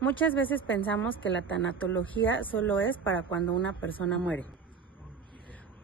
Muchas veces pensamos que la tanatología solo es para cuando una persona muere.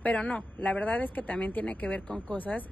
Pero no, la verdad es que también tiene que ver con cosas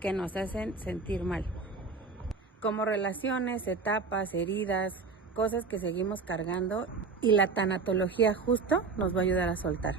que nos hacen sentir mal, como relaciones, etapas, heridas, cosas que seguimos cargando, y la tanatología justo nos va a ayudar a soltar.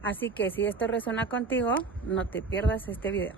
Así que si esto resuena contigo, no te pierdas este video.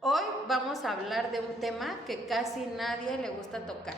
Hoy vamos a hablar de un tema que casi nadie le gusta tocar: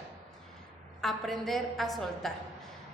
aprender a soltar.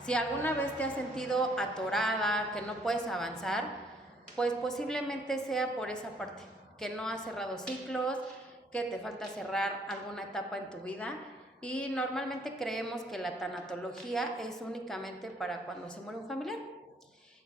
Si alguna vez te has sentido atorada, que no puedes avanzar, pues posiblemente sea por esa parte, que no has cerrado ciclos, que te falta cerrar alguna etapa en tu vida. Y normalmente creemos que la tanatología es únicamente para cuando se muere un familiar.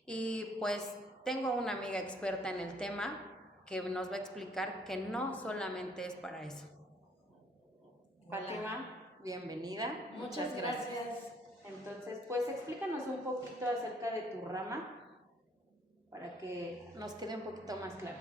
Y pues tengo una amiga experta en el tema que nos va a explicar que no solamente es para eso. Fátima, bienvenida. Muchas gracias. Entonces, pues explícanos un poquito acerca de tu rama para que nos quede un poquito más claro.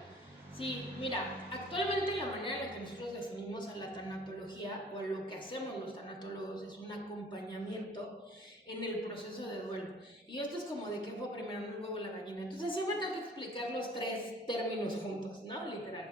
Sí, mira, actualmente la manera en la que nosotros definimos a la tanatología o a lo que hacemos los tanatólogos es un acompañamiento en el proceso de duelo. Y esto es como de qué fue primero, el huevo o la gallina. Entonces siempre tengo que explicar los tres términos juntos, ¿no? Literal.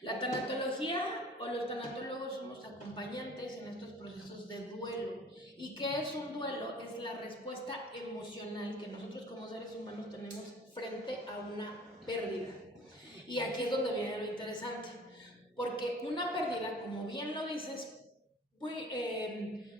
La tanatología o los tanatólogos somos acompañantes en estos procesos de duelo. ¿Y qué es un duelo? Es la respuesta emocional que nosotros como seres humanos tenemos frente a una pérdida. Y aquí es donde viene lo interesante, porque una pérdida, como bien lo dices,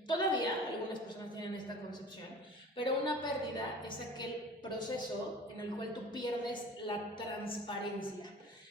todavía algunas personas tienen esta concepción, pero una pérdida es aquel proceso en el cual tú pierdes la transparencia.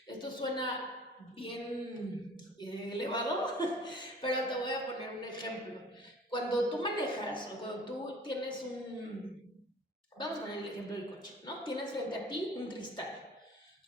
Esto suena bien elevado, pero te voy a poner un ejemplo. Cuando tú manejas o cuando tú tienes vamos a poner el ejemplo del coche, ¿no? Tienes frente a ti un cristal.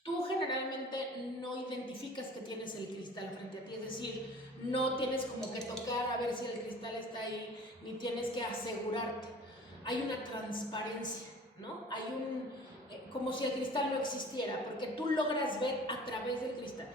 Tú generalmente no identificas que tienes el cristal frente a ti, es decir, no tienes como que tocar a ver si el cristal está ahí, ni tienes que asegurarte. Hay una transparencia, ¿no? Hay como si el cristal no existiera, porque tú logras ver a través del cristal.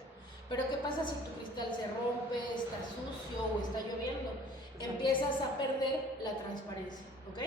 Pero ¿qué pasa si tu cristal se rompe, está sucio o está lloviendo? Empiezas a perder la transparencia, ¿ok?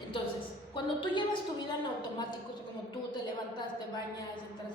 Entonces, cuando tú llevas tu vida en automático, como tú te levantas, te bañas, entras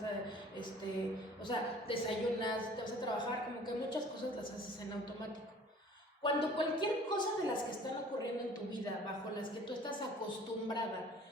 desayunas, te vas a trabajar, como que muchas cosas las haces en automático. Cuando cualquier cosa de las que están ocurriendo en tu vida, bajo las que tú estás acostumbrada,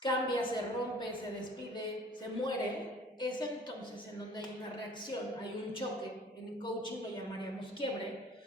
cambia, se rompe, se despide, se muere, es entonces en donde hay una reacción, hay un choque. En coaching lo llamaríamos quiebre,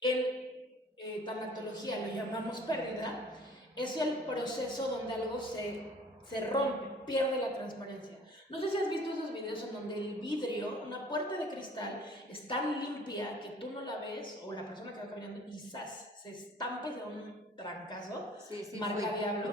en tanatología lo llamamos pérdida. Es el proceso donde algo se rompe, pierde la transparencia. No sé si has visto esos videos en donde el vidrio, una puerta de cristal, es tan limpia que tú no la ves, o la persona que va caminando y se estampa y se da un trancazo, Sí, marca diablo,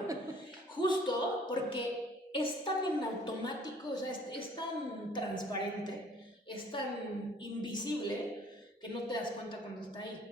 justo porque es tan en automático, o sea, es tan transparente, es tan invisible que no te das cuenta cuando está ahí.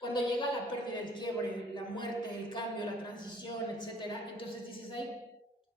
Cuando llega la pérdida, el quiebre, la muerte, el cambio, la transición, etcétera, entonces dices, ay,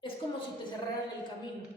es como si te cerraran el camino,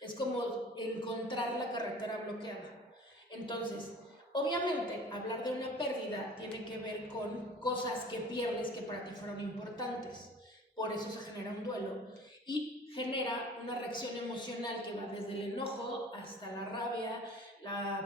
es como encontrar la carretera bloqueada. Entonces, obviamente, hablar de una pérdida tiene que ver con cosas que pierdes que para ti fueron importantes. Por eso se genera un duelo y genera una reacción emocional que va desde el enojo hasta la rabia,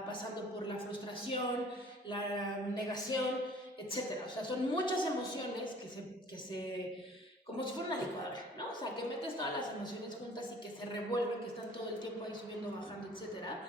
pasando por la frustración, la negación, etcétera. O sea, son muchas emociones que se como si fuera una licuadora, ¿no? O sea, que metes todas las emociones juntas y que se revuelven, que están todo el tiempo ahí subiendo, bajando, etcétera.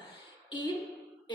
Y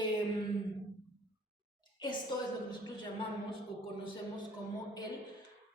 esto es lo que nosotros llamamos o conocemos como el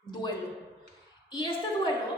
duelo. Y este duelo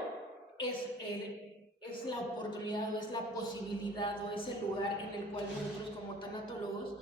es la oportunidad o es la posibilidad o es el lugar en el cual nosotros como tanatólogos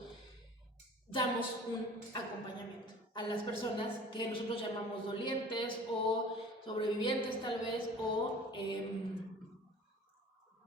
damos un acompañamiento a las personas que nosotros llamamos dolientes o sobrevivientes tal vez, o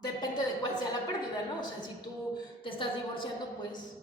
depende de cuál sea la pérdida, ¿no? O sea, si tú te estás divorciando, pues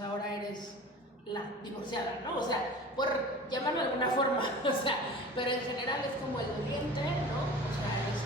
ahora eres la divorciada, ¿no? O sea, por llamarlo de alguna forma, o sea, pero en general es como el doliente, ¿no? O sea, es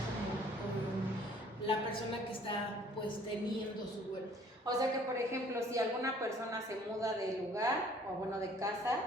como la persona que está pues teniendo su duelo. O sea que, por ejemplo, si alguna persona se muda de lugar o bueno, de casa,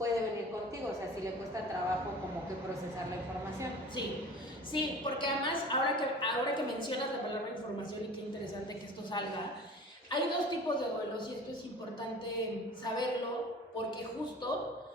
puede venir contigo, o sea, si le cuesta trabajo como que procesar la información. Sí, porque además, ahora que mencionas la palabra información y qué interesante que esto salga, hay dos tipos de duelos y esto es importante saberlo porque justo,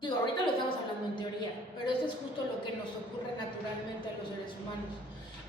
digo, ahorita lo estamos hablando en teoría, pero esto es justo lo que nos ocurre naturalmente a los seres humanos.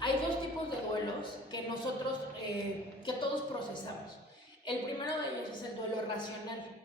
Hay dos tipos de duelos que nosotros, que todos procesamos. El primero de ellos es el duelo racional.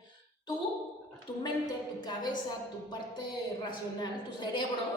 Tu mente, tu cabeza, tu parte racional, tu cerebro,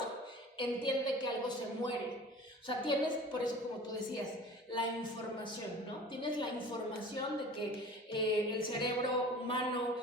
entiende que algo se muere. O sea, tienes, por eso como tú decías, la información, ¿no? Tienes la información de que el cerebro humano,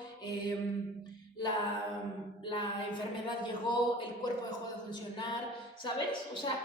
la enfermedad llegó, el cuerpo dejó de funcionar, ¿sabes? O sea,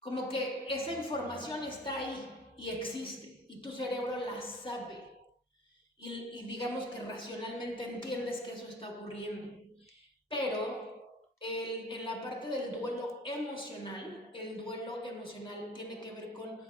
como que esa información está ahí y existe y tu cerebro la sabe. Y digamos que racionalmente entiendes que eso está ocurriendo. Pero en la parte del duelo emocional, el duelo emocional tiene que ver con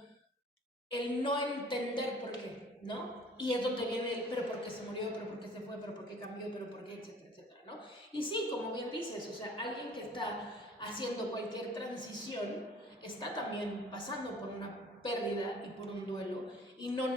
el no entender por qué, ¿no? Y es donde viene el pero por qué se murió, pero por qué se fue, pero por qué cambió, pero por qué, etcétera, etcétera, ¿no? Y sí, como bien dices, o sea, alguien que está haciendo cualquier transición está también pasando por una pérdida y por un duelo, y no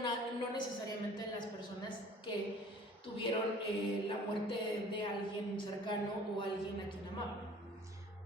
necesariamente las personas que tuvieron la muerte de alguien cercano o alguien a quien amaban.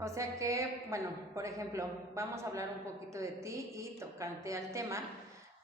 O sea que, bueno, por ejemplo, vamos a hablar un poquito de ti y tocante al tema.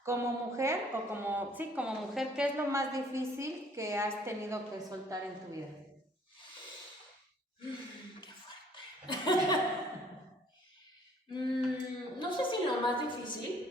Como mujer, o como, sí, como mujer, ¿qué es lo más difícil que has tenido que soltar en tu vida? Qué fuerte. No sé si lo más difícil,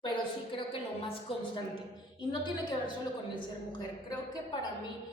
pero sí creo que lo más constante. Y no tiene que ver solo con el ser mujer. Creo que para mí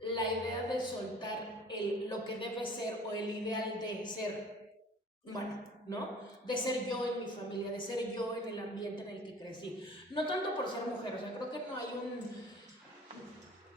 la idea de soltar lo que debe ser o el ideal de ser humano, ¿no? De ser yo en mi familia, de ser yo en el ambiente en el que crecí. No tanto por ser mujer, o sea, creo que no hay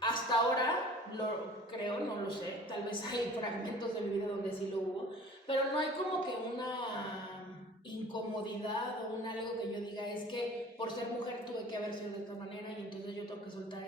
hasta ahora, lo creo, no lo sé, tal vez hay fragmentos de mi vida donde sí lo hubo, pero no hay como que una incomodidad o un algo que yo diga, es que por ser mujer tuve que haber sido de esta manera y entonces yo tengo que soltar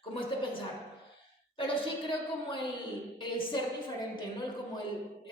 como este pensar. Pero sí creo como el ser diferente, ¿no? Como el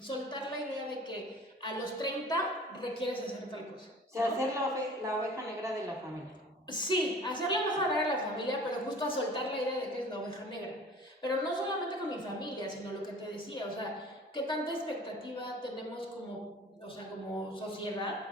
soltar la idea de que a los 30 requieres hacer tal cosa. O sea, hacer la oveja negra de la familia. Sí, hacer la oveja negra de la familia, pero justo a soltar la idea de que es la oveja negra. Pero no solamente con mi familia, sino lo que te decía, o sea, qué tanta expectativa tenemos como, o sea, como sociedad,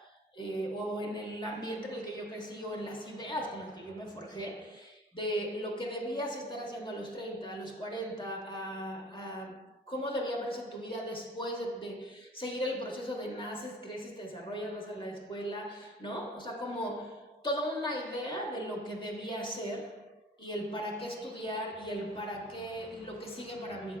o en el ambiente en el que yo crecí, o en las ideas con las que yo me forjé, de lo que debías estar haciendo a los 30, a los 40, a cómo debía verse tu vida después de seguir el proceso de naces, creces, te desarrollas, vas a la escuela, ¿no? O sea, como toda una idea de lo que debía ser y el para qué estudiar y el para qué, lo que sigue para mí.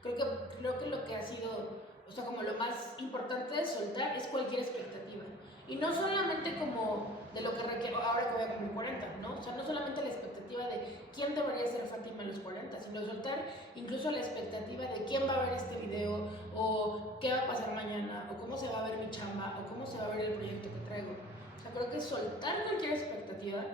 Creo que lo que ha sido, o sea, como lo más importante de soltar es cualquier expectativa. Y no solamente como de lo que requiero ahora que voy a cumplir 40, ¿no? O sea, no solamente la expectativa de quién debería ser Fátima a los 40, sino soltar incluso la expectativa de quién va a ver este video, o qué va a pasar mañana, o cómo se va a ver mi chamba, o cómo se va a ver el proyecto que traigo. O sea, creo que soltar cualquier expectativa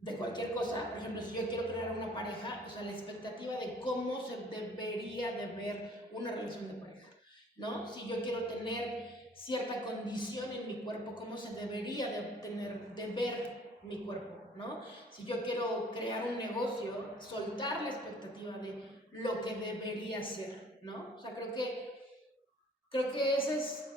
de cualquier cosa, por ejemplo, si yo quiero crear una pareja, o sea, la expectativa de cómo se debería de ver una relación de pareja, ¿no? Si yo quiero tener cierta condición en mi cuerpo, cómo se debería de ver mi cuerpo, ¿no? Si yo quiero crear un negocio, soltar la expectativa de lo que debería ser, ¿no? O sea, creo que esa es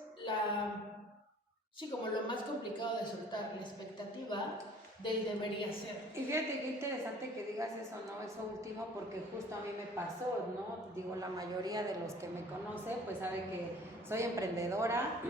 sí, como lo más complicado de soltar, la expectativa del debería ser. Y fíjate qué interesante que digas eso, ¿no? Eso último, porque justo a mí me pasó, ¿no? Digo, la mayoría de los que me conocen, pues sabe que soy emprendedora,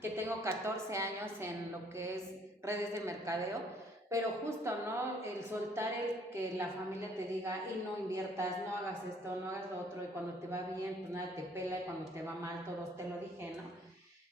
que tengo 14 años en lo que es redes de mercadeo, pero justo, ¿no? El soltar el que la familia te diga, y no inviertas, no hagas esto, no hagas lo otro, y cuando te va bien, pues nada te pela, y cuando te va mal, todos te lo dije, ¿no?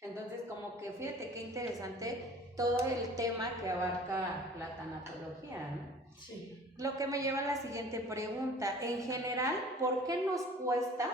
Entonces, como que fíjate qué interesante todo el tema que abarca la tanatología, ¿no? Sí. Lo que me lleva a la siguiente pregunta. En general, ¿por qué nos cuesta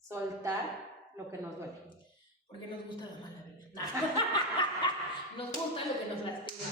soltar lo que nos duele? Porque nos gusta la mala vida. Nos gusta lo que nos lastima.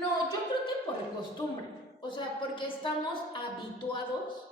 No, yo creo que por costumbre. O sea, porque estamos habituados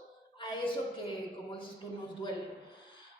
a eso que, como dices tú, nos duele.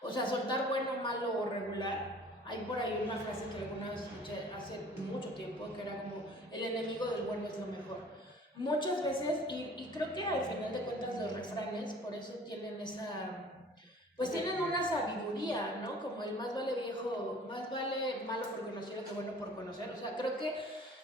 O sea, soltar bueno, malo o regular. Hay por ahí una frase que alguna vez escuché hace mucho tiempo, que era como, el enemigo del bueno es lo mejor. Muchas veces, y creo que al final de cuentas los refranes, por eso tienen esa, pues tienen una sabiduría, ¿no? Como el más vale viejo, más vale malo por conocido que bueno por conocer. O sea, creo que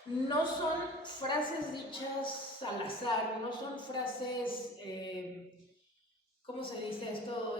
no son frases dichas al azar, no son frases, ¿cómo se dice esto?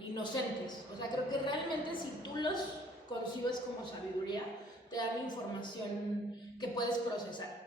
Inocentes. O sea, creo que realmente si tú los concibes como sabiduría, te dan información que puedes procesar.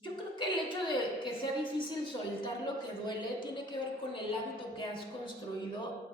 Yo creo que el hecho de que sea difícil soltar lo que duele tiene que ver con el hábito que has construido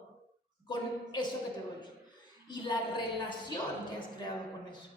con eso que te duele y la relación que has creado con eso.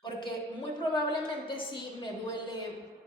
Porque muy probablemente sí me duele,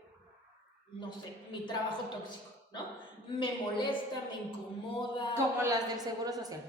no sé, mi trabajo tóxico, ¿no? Me molesta, me incomoda. Como las del Seguro Social.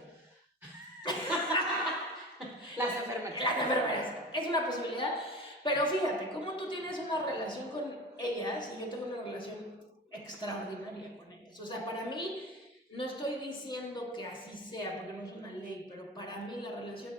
Las enfermeras. Las enfermeras. Es una posibilidad. Pero fíjate, como tú tienes una relación con ellas y yo tengo una relación extraordinaria con ellas. O sea, para mí, no estoy diciendo que así sea, porque no es una ley, pero para mí la relación,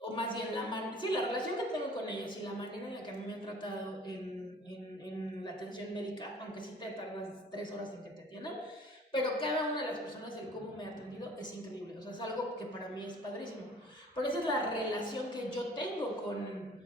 o más bien la relación que tengo con ellas y la manera en la que a mí me han tratado en la atención médica, aunque sí te tardas 3 horas en que te atiendan, pero cada una de las personas, el cómo me ha atendido es increíble. O sea, es algo que para mí es padrísimo. Pero esa es la relación que yo tengo con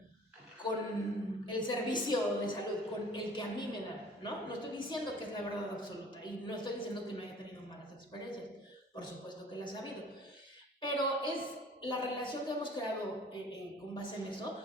el servicio de salud, con el que a mí me dan, ¿no? No estoy diciendo que es la verdad absoluta y no estoy diciendo que no haya tenido malas experiencias, por supuesto que las ha habido, pero es la relación que hemos creado con base en eso,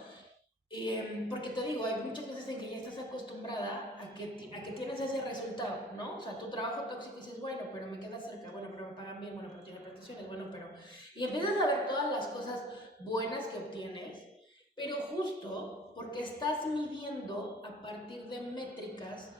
porque te digo, hay muchas veces en que ya estás acostumbrada a que tienes ese resultado, ¿no? O sea, tu trabajo tóxico dices, bueno, pero me queda cerca, bueno, pero me pagan bien, bueno, pero tiene prestaciones, bueno, pero... Y empiezas a ver todas las cosas buenas que obtienes, pero justo porque estás midiendo a partir de métricas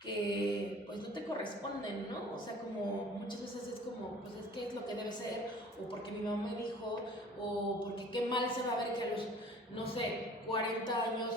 que pues no te corresponden, ¿no? O sea, como muchas veces es como, pues es que es lo que debe ser, o porque mi mamá me dijo, o porque qué mal se va a ver que a los, no sé, 40 años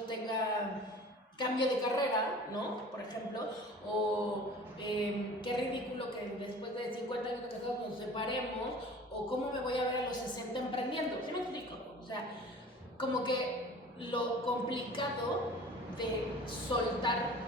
cambie de carrera, ¿no? Por ejemplo, o qué ridículo que después de 50 años de casados nos separemos, o cómo me voy a ver a los 60 emprendiendo, ¿sí me explico? O sea, como que lo complicado de soltar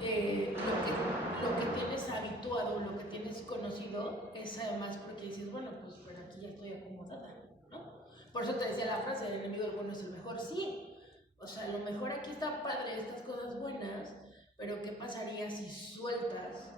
lo que tienes habituado, lo que tienes conocido, es además porque dices, bueno, pues pero aquí ya estoy acomodada, ¿no? Por eso te decía la frase, el enemigo del bueno es el mejor. Sí, o sea, a lo mejor aquí está padre, estas cosas buenas, pero ¿qué pasaría si sueltas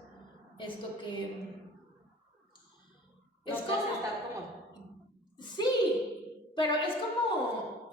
esto que... No es te como... hace estar cómodo. Sí, pero es como...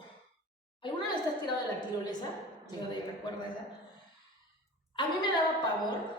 ¿Alguna vez te has tirado de la tirolesa? Sí. Yo recuerdo esa. A mí me daba pavor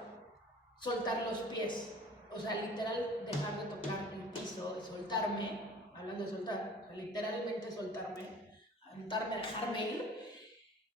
soltar los pies. O sea, literal dejar de tocar el piso, de soltarme, hablando de soltar, o sea, literalmente soltarme, aventarme, dejarme ir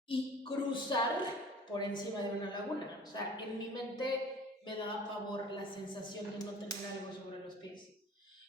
y cruzar por encima de una laguna. O sea, en mi mente me daba pavor la sensación de no tener algo sobre los pies.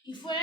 Y fue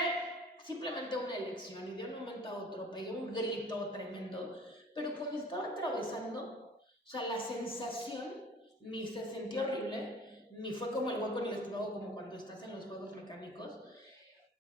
simplemente una elección y de un momento a otro pegué un grito tremendo, pero cuando estaba atravesando, o sea, la sensación ni se sintió horrible, ni fue como el hueco en el estómago como cuando estás en los juegos mecánicos,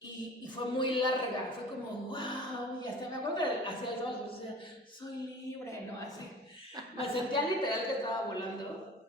y fue muy larga, fue como wow, y hasta me acuerdo que hacía las manos, o sea, soy libre, ¿no? Así, me sentía literal que estaba volando,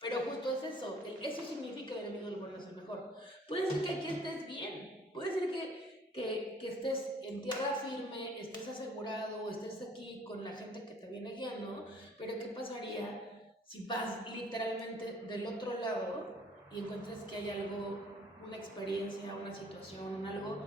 pero justo es eso, eso significa el enemigo del bueno es el mejor. Puede ser que aquí estés bien, puede ser que estés en tierra firme, estés asegurado, estés aquí con la gente que te viene guiando, pero ¿qué pasaría si vas literalmente del otro lado y encuentras que hay algo, una experiencia, una situación, algo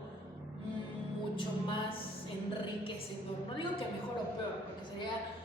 mucho más enriquecedor? No digo que mejor o peor, porque sería,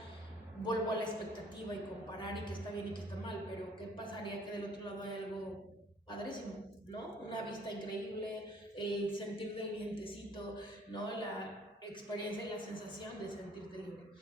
vuelvo a la expectativa y comparar y que está bien y que está mal, pero ¿qué pasaría que del otro lado hay algo padrísimo, ¿no? Una vista increíble, el sentir del vientecito, ¿no? La experiencia y la sensación de sentirte libre.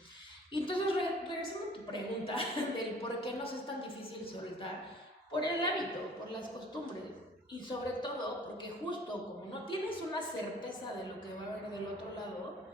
Y entonces, regresando a tu pregunta del por qué nos es tan difícil soltar, por el hábito, por las costumbres, y sobre todo porque justo como no tienes una certeza de lo que va a haber del otro lado,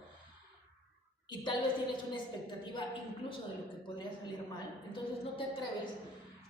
y tal vez tienes una expectativa incluso de lo que podría salir mal, entonces no te atreves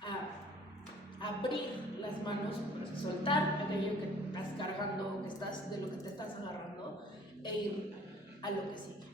a abrir las manos, soltar aquello que estás cargando, de lo que te estás agarrando, e ir a lo que sigue.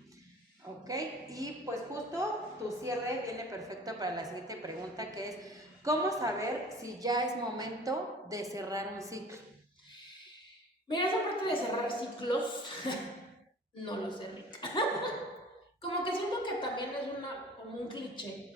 Ok, y pues justo tu cierre viene perfecto para la siguiente pregunta, que es, ¿cómo saber si ya es momento de cerrar un ciclo? Mira, esa parte de cerrar ciclos, no lo sé. Como que siento que también es como un cliché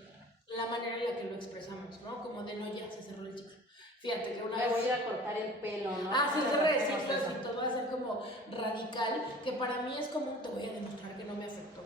la manera en la que lo expresamos, ¿no? Como de no, ya se cerró el ciclo. Fíjate que una Me vez... voy a ir a cortar el pelo, ¿no? Sí, cierre de ciclos y todo va a ser como radical, que para mí es como te voy a demostrar que no me afectó.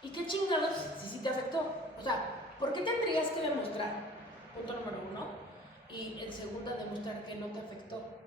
¿Y qué chingados si sí te afectó? O sea, ¿por qué tendrías que demostrar? Punto número 1. Y el segundo, demostrar que no te afectó.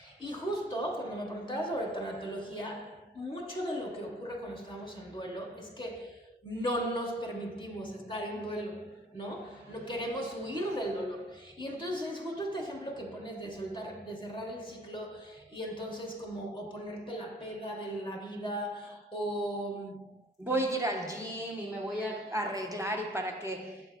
Y justo cuando me preguntabas sobre tanatología, mucho de lo que ocurre cuando estamos en duelo es que no nos permitimos estar en duelo, ¿no? No queremos huir del dolor. Y entonces, justo este ejemplo que pones de soltar, de cerrar el ciclo y entonces como o ponerte la peda de la vida o... Voy a ir al gym y me voy a arreglar y para que,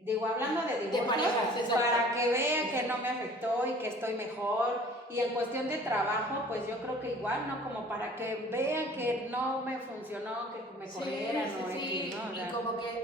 digo, hablando de divorcio, parejas, para que vean que no me afectó y que estoy mejor. Y en cuestión de trabajo, pues yo creo que igual, ¿no? Como para que vean que no me funcionó, que me corrieran o X, ¿no? Y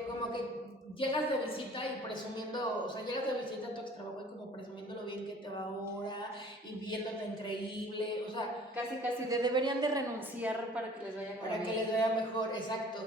como que llegas de visita y presumiendo, o sea, llegas de visita a tu extrabajo y como presumiendo lo bien que te va ahora y viéndote increíble, o sea... Casi deberían de renunciar para que les vaya mejor. Para que les vaya mejor, exacto.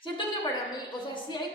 Siento que para mí, o sea, sí hay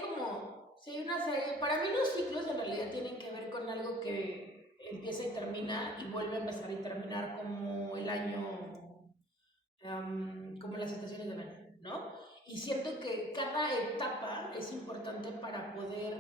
una serie, para mí los ciclos en realidad tienen que ver con algo que empieza y termina y vuelve a empezar y terminar como el año, como las estaciones de verano, ¿no? Y siento que cada etapa es importante para poder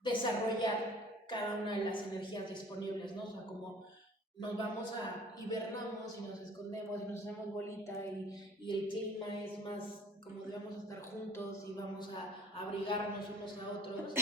desarrollar cada una de las energías disponibles, ¿no? O sea, como nos vamos hibernamos y nos escondemos y nos hacemos bolita y el clima es más como de vamos a estar juntos y vamos a abrigarnos unos a otros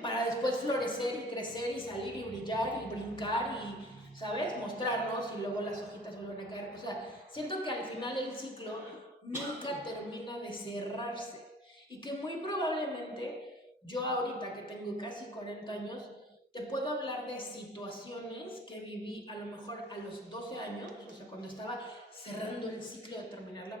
para después florecer y crecer y salir y brillar y brincar y, ¿sabes? Mostrarnos y luego las hojitas vuelven a caer. O sea, siento que al final el ciclo nunca termina de cerrarse y que muy probablemente yo ahorita que tengo casi 40 años te puedo hablar de situaciones que viví a lo mejor a los 12 años, o sea, cuando estaba cerrando el ciclo de terminar la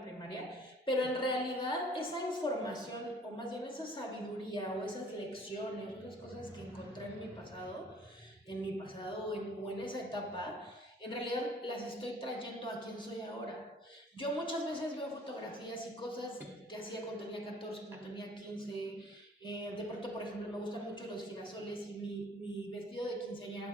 primaria, pero en realidad esa información, o más bien esa sabiduría, o esas lecciones, esas cosas que encontré en mi pasado o en esa etapa, en realidad las estoy trayendo a quien soy ahora. Yo muchas veces veo fotografías y cosas que hacía cuando tenía 14, cuando tenía 15, de pronto, por ejemplo, me gustan mucho los girasoles y mi vestido de quinceañera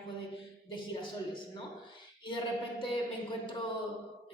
fue de girasoles, ¿no? Y de repente me encuentro,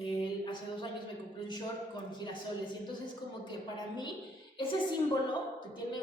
hace 2 años me compré un short con girasoles y entonces como que para mí ese símbolo que tiene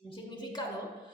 un significado,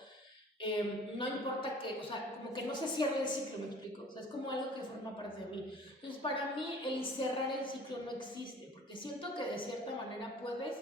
no importa que, o sea, como que no se cierre el ciclo, me explico, o sea, es como algo que forma parte de mí. Entonces para mí el cerrar el ciclo no existe, porque siento que de cierta manera puedes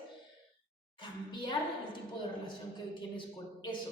cambiar el tipo de relación que hoy tienes con eso,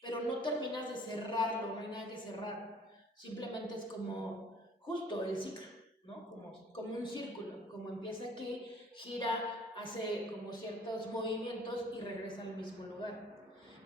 pero no terminas de cerrarlo, no hay nada que cerrar, simplemente es como justo el ciclo, ¿no? Como un círculo, como empieza aquí, gira, hace como ciertos movimientos y regresa al mismo lugar,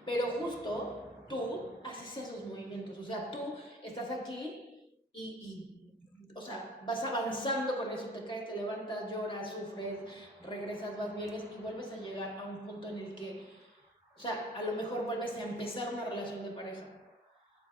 pero justo tú haces esos movimientos, o sea, tú estás aquí o sea, vas avanzando con eso, te caes, te levantas, lloras, sufres, regresas, vas, vienes y vuelves a llegar a un punto en el que, o sea, a lo mejor vuelves a empezar una relación de pareja,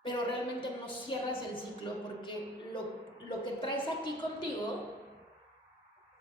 pero realmente no cierras el ciclo porque lo que traes aquí contigo,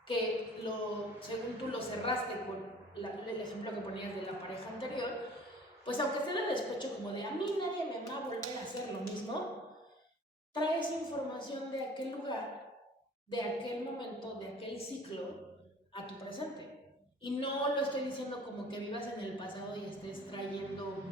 que según tú lo cerraste con el ejemplo que ponías de la pareja anterior, pues aunque sea de despecho como de a mí nadie me va a volver a hacer lo mismo, traes información de aquel lugar, de aquel momento, de aquel ciclo a tu presente. Y no lo estoy diciendo como que vivas en el pasado y estés trayendo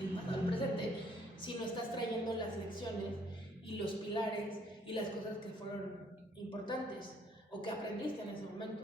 el pasado al presente, sino estás trayendo las lecciones y los pilares y las cosas que fueron importantes o que aprendiste en ese momento.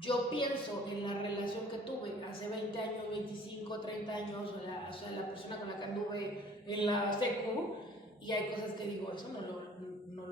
Yo pienso en la relación que tuve hace 20 años, 25, 30 años, o sea, la persona con la que anduve en la secu, y hay cosas que digo, eso no lo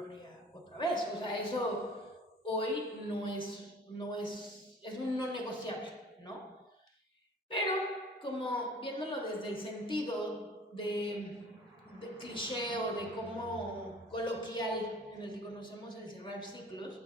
haría otra vez. O sea, eso hoy es un no negociable, ¿no? Pero como viéndolo desde el sentido de de cliché o de cómo coloquial en el que conocemos el cerrar ciclos,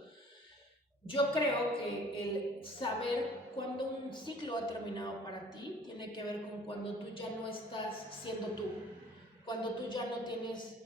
yo creo que el saber cuándo un ciclo ha terminado para ti tiene que ver con cuando tú ya no estás siendo tú, cuando tú ya no tienes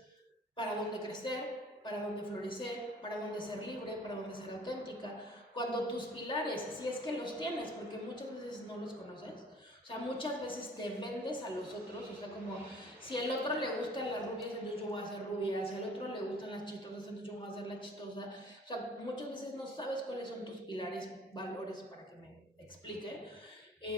para dónde crecer, para dónde florecer, para dónde ser libre, para dónde ser auténtica, cuando tus pilares, si es que los tienes, porque muchas veces no los conoces, o sea, muchas veces te vendes a los otros, o sea, como si al otro le gustan las rubias, entonces yo voy a ser rubia, si al otro le gustan las chistosas, entonces yo voy a ser la chistosa, o sea, muchas veces no sabes cuáles son tus pilares, valores, para que me explique,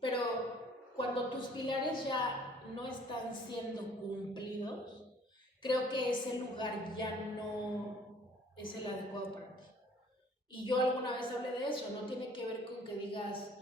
pero cuando tus pilares ya no están siendo cumplidos, creo que ese lugar ya no es el adecuado para ti. Y yo alguna vez hablé de eso, no tiene que ver con que digas,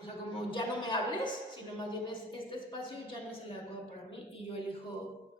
o sea, como ya no me hables, sino más bien es, este espacio ya no es el adecuado para mí y yo elijo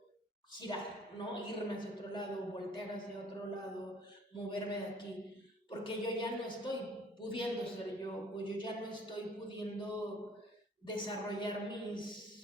girar, ¿no? Irme hacia otro lado, voltear hacia otro lado, moverme de aquí, porque yo ya no estoy pudiendo ser yo, o yo ya no estoy pudiendo desarrollar mis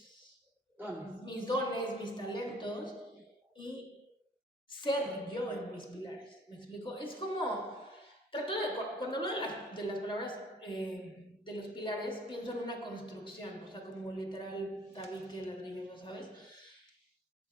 dones, mis talentos y ser yo en mis pilares. ¿Me explico? Es como, cuando hablo de las palabras de los pilares, pienso en una construcción, o sea, como literal tabique, ladrillo, ¿no sabes?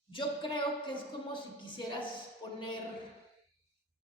Yo creo que es como si quisieras poner,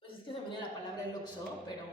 pues es que se me viene la palabra el Oxxo, pero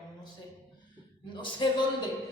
no sé dónde.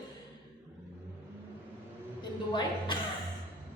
¿En Dubái?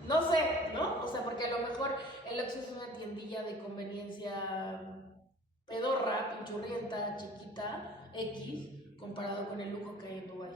No sé, ¿no? O sea, porque a lo mejor el Oxxo es una tiendilla de conveniencia pedorra, pinchurrienta, chiquita, X, comparado con el lujo que hay en Dubái,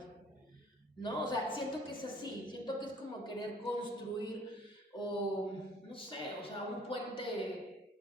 ¿no? O sea, siento que es así, siento que es como querer construir o, no sé, o sea, un puente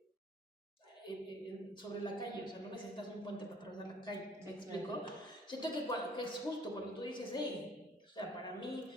sobre la calle, o sea, no necesitas un puente para atravesar la calle, ¿me explico? Siento que es justo cuando tú dices, hey, o sea, para mí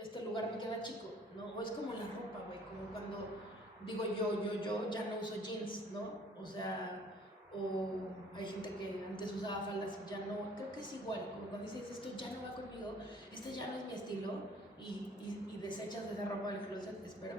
este lugar me queda chico, ¿no? O es como la ropa, güey, como cuando digo yo ya no uso jeans, ¿no? O sea, o hay gente que antes usaba faldas y ya no, creo que es igual, como cuando dices, esto ya no va conmigo, este ya no es mi estilo, y desechas esa ropa del closet, espero.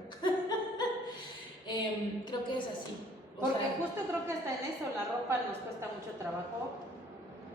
Creo que es así. Porque justo creo que hasta en eso la ropa nos cuesta mucho trabajo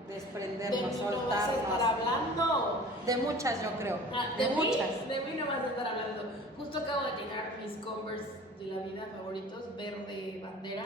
desprendernos, soltarnos. No vas a estar hablando. De muchas, yo creo. De muchas. De mí no vas a estar hablando. Justo acabo de llegar mis Converse de la vida favoritos, verde bandera.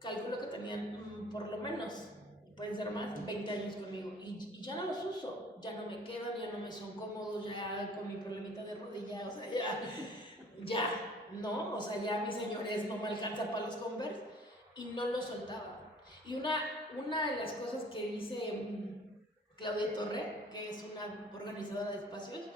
Calculo que tenían por lo menos, pueden ser más, 20 años conmigo. Y ya no los uso. Ya no me quedan, ya no me son cómodos, ya con mi problemita de rodilla, o sea, ya, ¿no? O sea, ya mis señores no me alcanza para los Converse y no los soltaba. Y una de las cosas que dice Claudia Torre, que es una organizadora de espacios,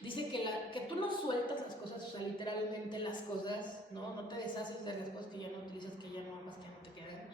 dice que tú no sueltas las cosas, o sea, literalmente las cosas, ¿no? No te deshaces de las cosas que ya no utilizas, que ya no amas, que no te quedan,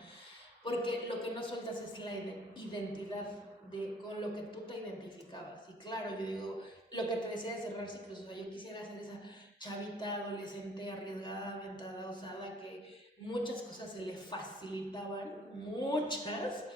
porque lo que no sueltas es la identidad con lo que tú te identificabas. Y claro, yo digo, lo que te decía de cerrar ciclos, o sea, yo quisiera ser esa chavita, adolescente, arriesgada, aventada, osada, que muchas cosas se le facilitaban, muchas,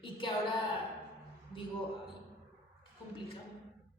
y que ahora digo, ay, qué complicado,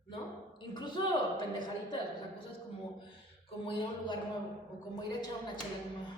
¿no? Incluso pendejaditas, o sea, cosas como ir a un lugar nuevo, o como ir a echar una chela nueva.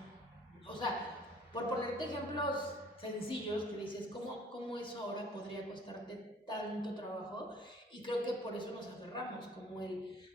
O sea, por ponerte ejemplos sencillos que dices, ¿cómo eso ahora podría costarte tanto trabajo? Y creo que por eso nos aferramos, como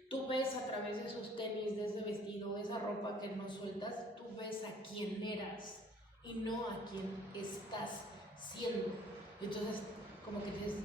tú ves a través de esos tenis, de ese vestido, de esa ropa que no sueltas, tú ves a quién eras y no a quién estás siendo. Entonces, como que dices,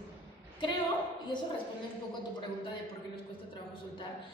creo, y eso responde un poco a tu pregunta de por qué nos cuesta trabajo soltar,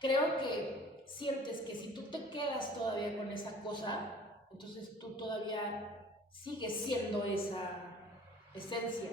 creo que sientes que si tú te quedas todavía con esa cosa, entonces tú todavía sigues siendo esa esencia.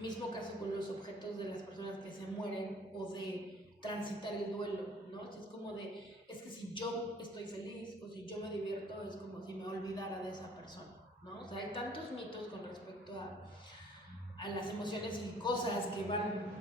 Mismo caso con los objetos de las personas que se mueren o de transitar el duelo, ¿no? Es como es que si yo estoy feliz o si yo me divierto, es como si me olvidara de esa persona, ¿no? O sea, hay tantos mitos con respecto a las emociones y cosas que van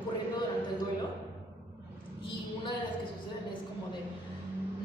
ocurriendo durante el duelo, y una de las que suceden es como de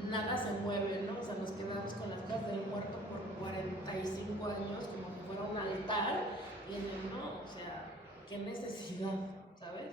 nada se mueve, ¿no? O sea, nos quedamos con las cosas del muerto por 45 años como si fuera un altar, y no, o sea, qué necesidad, ¿sabes?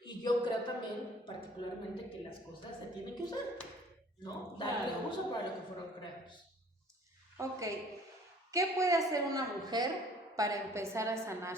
Y yo creo también, particularmente, que las cosas se tienen que usar. ¿no? Claro. Darle uso para lo que fueron creados. Ok, ¿qué puede hacer una mujer para empezar a sanar?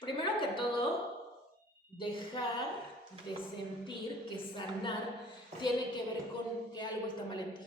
Primero que todo, dejar de sentir que sanar tiene que ver con que algo está mal en ti.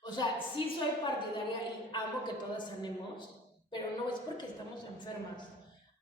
O sea, sí soy partidaria y amo que todas sanemos, pero no es porque estamos enfermas.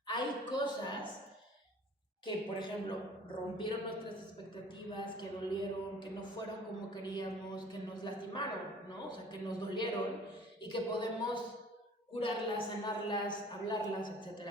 Hay cosas que, por ejemplo, rompieron nuestras expectativas, que dolieron, que no fueron como queríamos, que nos lastimaron, ¿no? O sea, que nos dolieron y que podemos curarlas, sanarlas, hablarlas, etc.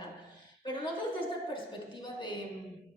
Pero no desde esta perspectiva de,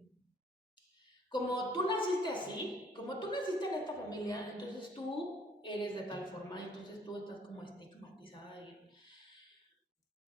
como tú naciste así, como tú naciste en esta familia, entonces tú eres de tal forma, entonces tú estás como estigmatizada y,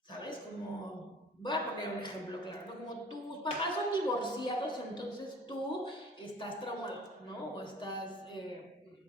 ¿sabes? Como, voy a poner un ejemplo claro, ¿no? Como tus papás son divorciados, entonces tú estás traumado, ¿no? O estás,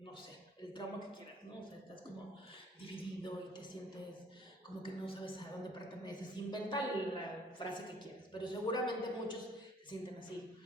no sé, el trauma que quieras, ¿no? O sea, estás como dividido y te sientes como que no sabes a dónde perteneces. Inventa la frase que quieras, pero seguramente muchos se sienten así.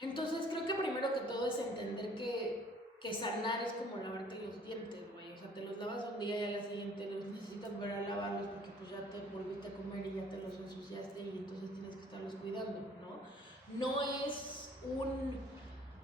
Entonces creo que primero que todo es entender que sanar es como lavarte los dientes, güey. O sea, te los lavas un día y al día siguiente los necesitas volver a lavarlos porque pues ya te volviste a comer y ya te los ensuciaste y entonces tienes que estarlos cuidando, ¿no? No es un...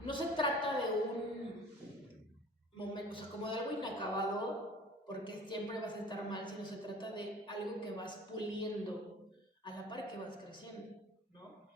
No se trata de un momento, o sea, como de algo inacabado, porque siempre vas a estar mal, sino se trata de algo que vas puliendo a la par que vas creciendo, ¿no?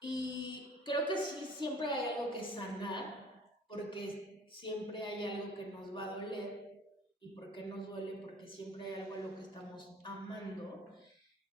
Y creo que sí, siempre hay algo que sanar, porque siempre hay algo que nos va a doler. ¿Y por qué nos duele? Porque siempre hay algo a lo que estamos amando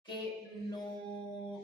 que no,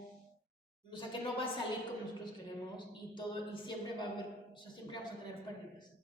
o sea, que no va a salir como nosotros queremos y todo, y siempre va a haber, o sea, siempre vamos a tener pérdidas.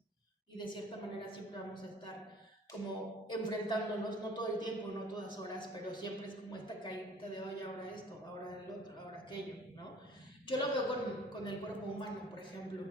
Y de cierta manera siempre vamos a estar como enfrentándonos, no todo el tiempo, no todas horas, pero siempre es como esta caída de, oye, ahora esto, ahora el otro, ahora aquello, ¿no? Yo lo veo con el cuerpo humano, por ejemplo.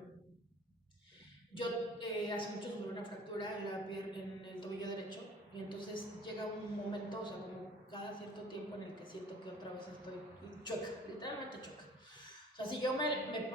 Yo hace mucho sufrí una fractura en la piel, en el tobillo derecho, y entonces llega un momento, o sea, como cada cierto tiempo en el que siento que otra vez estoy choca, literalmente choca. O sea, si yo me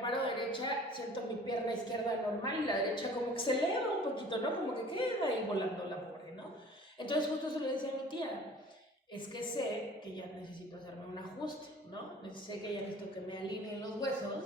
paro derecha, siento mi pierna izquierda normal y la derecha como que se eleva un poquito, ¿no? Como que queda ahí volando la pobre, ¿no? Entonces justo se lo decía a mi tía, es que sé que ya necesito hacerme un ajuste, ¿no? Sé que ya necesito que me alineen los huesos,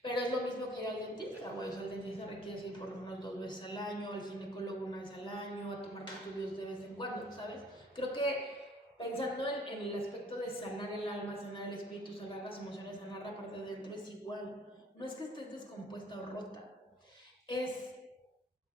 pero es lo mismo que ir al dentista, güey. O sea, el dentista requiere ir por lo menos 2 veces al año, el ginecólogo 1 vez al año, a tomar estudios de vez en cuando, ¿sabes? Creo que pensando en el aspecto de sanar el alma, sanar el espíritu, sanar las emociones, sanar la parte de dentro, es igual. No es que estés descompuesta o rota, es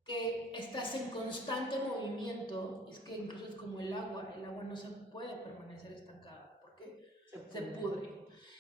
que estás en constante movimiento. Es que incluso es como el agua no se puede permanecer estancada, porque se pudre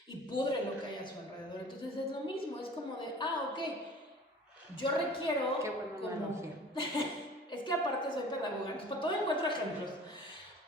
y pudre lo que hay a su alrededor. Entonces es lo mismo, es como de, ok, yo requiero... Qué buena analogía. Es que aparte soy pedagoga, entonces para todo encuentro ejemplos.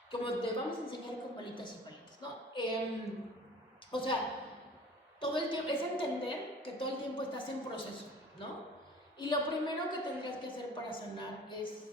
Como te vamos a enseñar con palitas y palitas, ¿no? O sea, todo el tiempo, es entender que todo el tiempo estás en proceso, ¿no? Y lo primero que tendrías que hacer para sanar es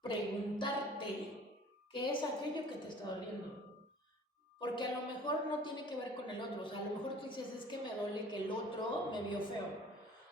preguntarte qué es aquello que te está doliendo. Porque a lo mejor no tiene que ver con el otro. O sea, a lo mejor tú dices, es que me duele que el otro me vio feo.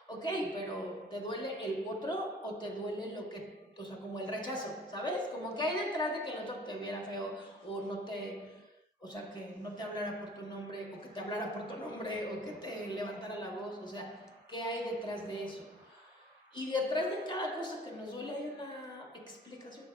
Ok, pero ¿te duele el otro o te duele lo que, o sea, como el rechazo, ¿sabes? Como que hay detrás de que el otro te viera feo o no te, o sea, que no te hablara por tu nombre o que te hablara por tu nombre o que te levantara la voz. O sea, ¿qué hay detrás de eso? Y detrás de cada cosa que nos duele hay una explicación.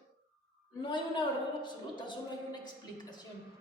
No hay una verdad absoluta, solo hay una explicación.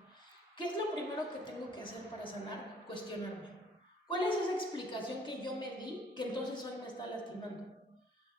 ¿Qué es lo primero que tengo que hacer para sanar? Cuestionarme. ¿Cuál es esa explicación que yo me di que entonces hoy me está lastimando?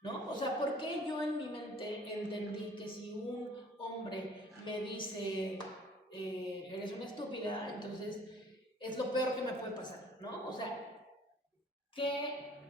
¿No? O sea, ¿por qué yo en mi mente entendí que si un hombre me dice eres una estúpida, entonces es lo peor que me puede pasar, ¿no? O sea, ¿qué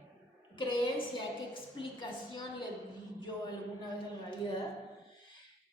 creencia, qué explicación le di yo alguna vez en la vida?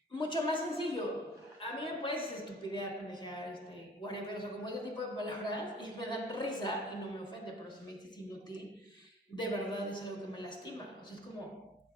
Mucho más sencillo. A mí me puedes estupidear, pendejear, whatever, o sea, como ese tipo de palabras, y me dan risa y no me ofende, pero si me dices inútil, de verdad es algo que me lastima. O sea, es como,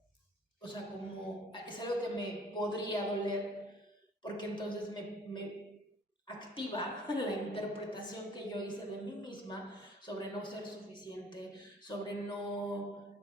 o sea, como, es algo que me podría doler, porque entonces activa la interpretación que yo hice de mí misma sobre no ser suficiente, sobre no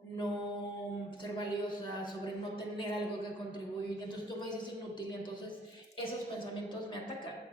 ser valiosa, sobre no tener algo que contribuir. Entonces tú me dices inútil y entonces esos pensamientos me atacan.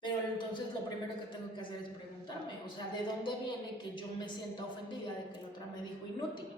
Pero entonces lo primero que tengo que hacer es preguntarme, o sea, ¿de dónde viene que yo me sienta ofendida de que la otra me dijo inútil?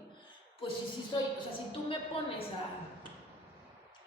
Pues si soy, o sea, si tú me pones a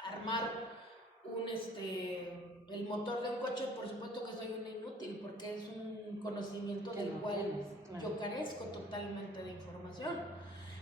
armar el motor de un coche, por supuesto que soy una inútil, porque es un conocimiento del cual yo carezco totalmente de información,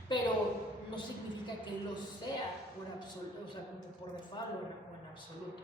pero no significa que lo sea por absoluto, o sea, como por default o en absoluto.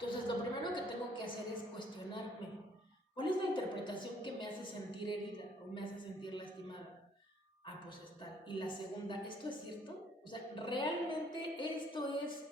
Entonces, lo primero que tengo que hacer es cuestionarme, ¿cuál es la interpretación que me hace sentir herida o me hace sentir lastimada? Ah, pues es tal. Y la segunda, ¿esto es cierto? O sea, ¿realmente esto es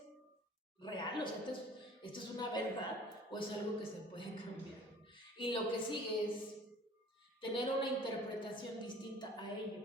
real? O sea, ¿esto es una verdad o es algo que se puede cambiar? Y lo que sigue es tener una interpretación distinta a ello.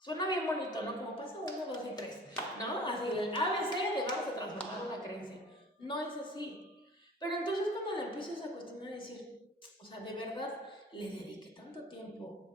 Suena bien bonito, ¿no? Como pasa 1, 2 y 3, ¿no? Así, el ABC de vamos a transformar una creencia. No es así. Pero entonces cuando la empiezas a cuestionar y decir, o sea, de verdad le dediqué tanto tiempo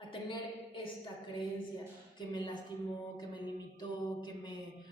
a tener esta creencia que me lastimó, que me limitó, que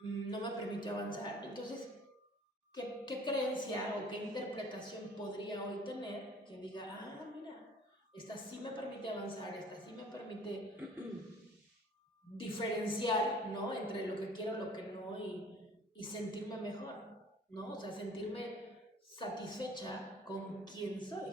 no me permitió avanzar. Entonces, ¿qué creencia o qué interpretación podría hoy tener que diga, ah, mira, esta sí me permite avanzar, esta sí me permite diferenciar, ¿no? Entre lo que quiero, lo que no, y sentirme mejor, ¿no? O sea, sentirme satisfecha con quien soy.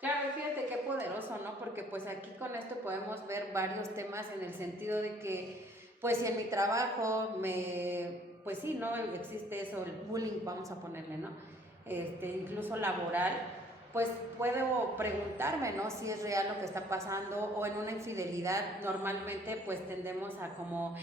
Claro, fíjate qué poderoso, ¿no? Porque pues aquí con esto podemos ver varios temas en el sentido de que, pues si en mi trabajo pues sí, ¿no? Existe eso, el bullying, vamos a ponerle, ¿no? Incluso laboral, pues puedo preguntarme, ¿no? Si es real lo que está pasando, o en una infidelidad normalmente pues tendemos a como,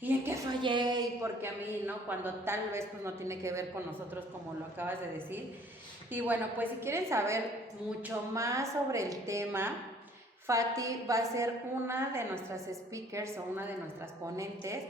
¿y en qué fallé? ¿Y por qué a mí? ¿No? Cuando tal vez pues no tiene que ver con nosotros como lo acabas de decir. Y bueno, pues si quieren saber mucho más sobre el tema, Fati va a ser una de nuestras speakers o una de nuestras ponentes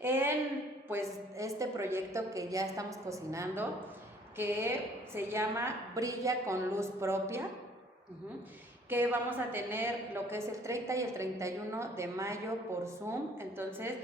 en pues este proyecto que ya estamos cocinando, que se llama Brilla con Luz Propia, que vamos a tener lo que es el 30 y el 31 de mayo por Zoom. Entonces,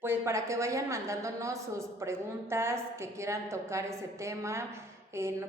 pues para que vayan mandándonos sus preguntas, que quieran tocar ese tema,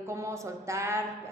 cómo soltar,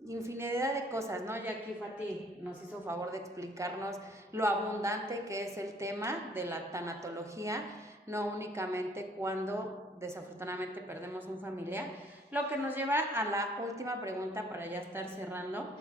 infinidad de cosas, ¿no? Ya aquí Fati nos hizo favor de explicarnos lo abundante que es el tema de la tanatología, no únicamente cuando desafortunadamente perdemos un familiar, lo que nos lleva a la última pregunta para ya estar cerrando.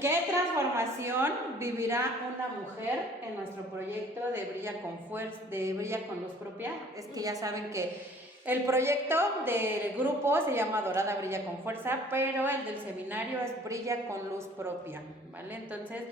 ¿Qué transformación vivirá una mujer en nuestro proyecto de Brilla con Luz Propia? Es que ya saben que el proyecto del grupo se llama Dorada Brilla con Fuerza, pero el del seminario es Brilla con Luz Propia, ¿vale? Entonces,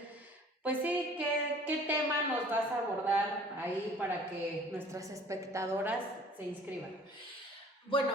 pues sí, ¿qué tema nos vas a abordar ahí para que nuestras espectadoras se inscriban? Bueno,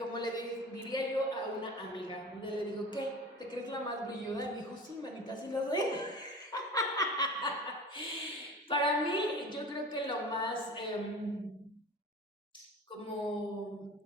como le diría yo a una amiga, le digo, ¿qué? ¿Te crees la más brilluda? Y me dijo, sí, manita, sí lo soy. Para mí, yo creo que lo más, como,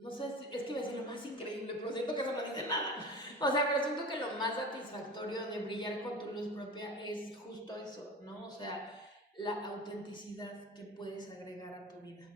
no sé, es que iba a decir lo más increíble, pero siento que eso no dice nada. O sea, pero siento que lo más satisfactorio de brillar con tu luz propia es justo eso, ¿no? O sea, la autenticidad que puedes agregar a tu vida,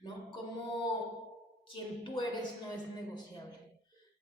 ¿no? Como quien tú eres no es negociable.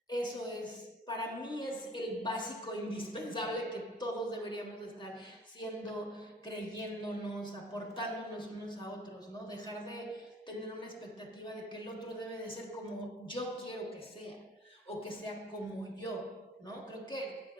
Eso es, para mí es el básico indispensable que todos deberíamos estar siendo, creyéndonos, aportándonos unos a otros, ¿no? Dejar de tener una expectativa de que el otro debe de ser como yo quiero que sea, o que sea como yo, ¿no? Creo que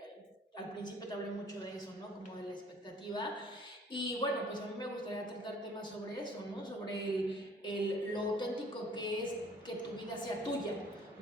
al principio te hablé mucho de eso, ¿no? Como de la expectativa. Y bueno, pues a mí me gustaría tratar temas sobre eso, ¿no? Sobre lo auténtico que es que tu vida sea tuya,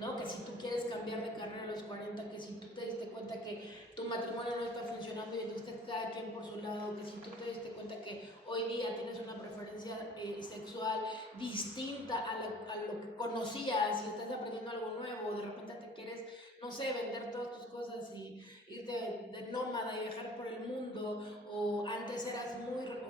¿no? Que si tú quieres cambiar de carrera a los 40, que si tú te diste cuenta que tu matrimonio no está funcionando y entonces cada quien por su lado, que si tú te diste cuenta que hoy día tienes una preferencia sexual distinta a lo que conocías y estás aprendiendo algo nuevo, de repente te quieres, no sé, vender todas tus cosas y irte de nómada y viajar por el mundo, o antes eras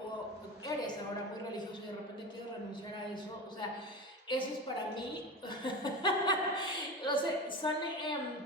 o eres ahora muy religioso y de repente quieres renunciar a eso, o sea, eso es para mí, no sé, son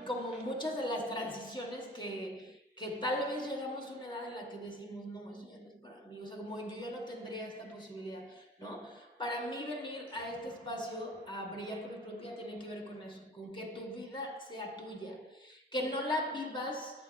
como muchas de las transiciones que tal vez llegamos a una edad en la que decimos, no, eso ya no es para mí, o sea, como yo ya no tendría esta posibilidad, ¿no? Para mí venir a este espacio a brillar con mi propia tiene que ver con eso, con que tu vida sea tuya, que no la vivas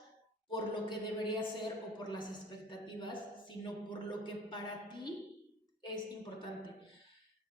por lo que debería ser o por las expectativas, sino por lo que para ti es importante.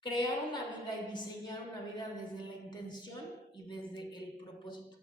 Crear una vida y diseñar una vida desde la intención y desde el propósito.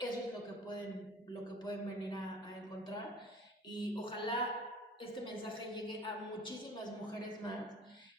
Eso es lo que pueden venir a encontrar, y ojalá este mensaje llegue a muchísimas mujeres más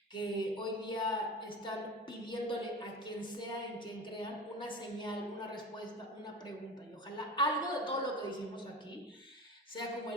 que hoy día están pidiéndole a quien sea en quien crean una señal, una respuesta, una pregunta, y ojalá algo de todo lo que dijimos aquí sea como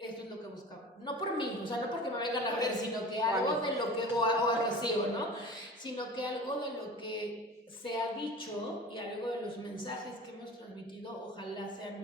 esto es lo que buscaba. No por mí, o sea, no porque me vengan a ver, sino que algo de lo que, o recibo, ¿no? Sino que algo de lo que se ha dicho y algo de los mensajes que hemos transmitido, ojalá sean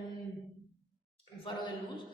un faro de luz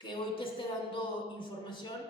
que hoy te esté dando información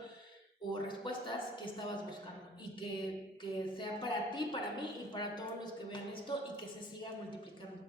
o respuestas que estabas buscando, y que sea para ti, para mí y para todos los que vean esto, y que se siga multiplicando.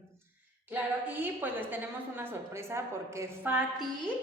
Claro, y pues les tenemos una sorpresa porque Fati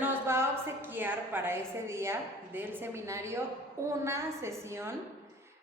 nos va a obsequiar para ese día del seminario una sesión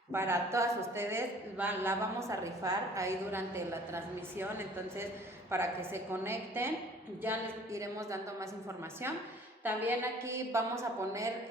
para todas ustedes. La vamos a rifar ahí durante la transmisión, entonces para que se conecten ya les iremos dando más información. También aquí vamos a poner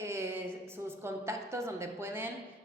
sus contactos donde pueden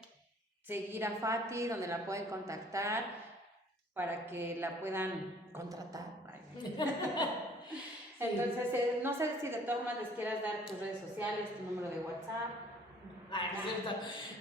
seguir a Fati, donde la pueden contactar para que la puedan contratar. Entonces, no sé si de todas maneras les quieras dar tus redes sociales, tu número de WhatsApp. Ah, no es cierto.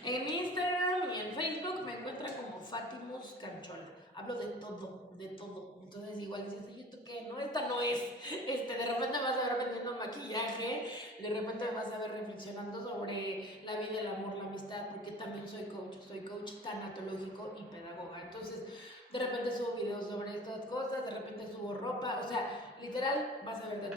En Instagram y en Facebook me encuentran como Fatimus Canchol. Hablo de todo, de todo. Entonces igual dices, ¿y esto qué? No, esta no es. De repente me vas a ver vendiendo maquillaje, de repente me vas a ver reflexionando sobre la vida, el amor, la amistad, porque también soy coach tanatológico y pedagoga. Entonces, de repente subo videos sobre estas cosas, de repente subo ropa, o sea, literal vas a ver de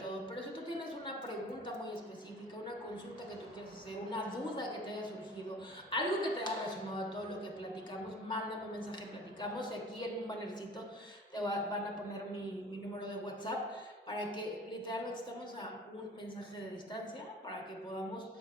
todo. Pero si tú tienes una pregunta muy específica, una consulta que tú quieres hacer, una duda que te haya surgido, algo que te haya resonado a todo lo que platicamos, mándame un mensaje, platicamos, y aquí en un bannercito te van a poner mi número de WhatsApp, para que literalmente estemos a un mensaje de distancia, para que podamos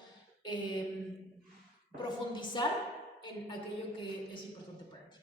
profundizar en aquello que es importante para ti.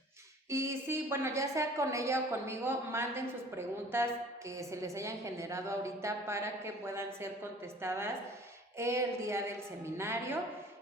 Y sí, bueno, ya sea con ella o conmigo, manden sus preguntas que se les hayan generado ahorita para que puedan ser contestadas el día del seminario.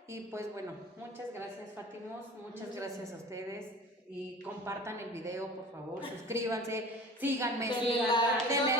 Y pues bueno, muchas gracias, Fátimos, muchas gracias a ustedes, y compartan el video, por favor, suscríbanse, síganme, denle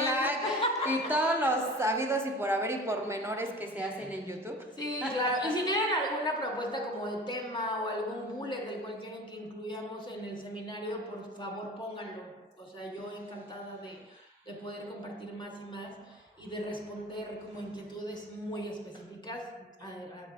like y todos los habidos y por haber y por menores que se hacen en YouTube. Sí, claro. Y si tienen alguna propuesta como de tema o algún bullet del cual quieren que incluyamos en el seminario, por favor pónganlo. O sea, yo encantada de poder compartir más y más y de responder como inquietudes muy específicas. Adelante.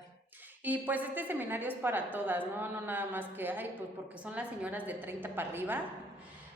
Y pues este seminario es para todas, ¿no? No nada más que, ay, pues porque son las señoras de 30 para arriba.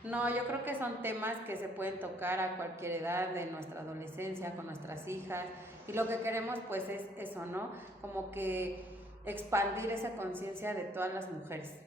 No, yo creo que son temas que se pueden tocar a cualquier edad de nuestra adolescencia, con nuestras hijas. Y lo que queremos pues es eso, ¿no? Como que expandir esa conciencia de todas las mujeres.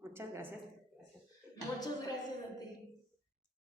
Muchas gracias. Muchas gracias a ti.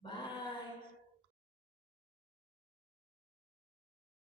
Bye.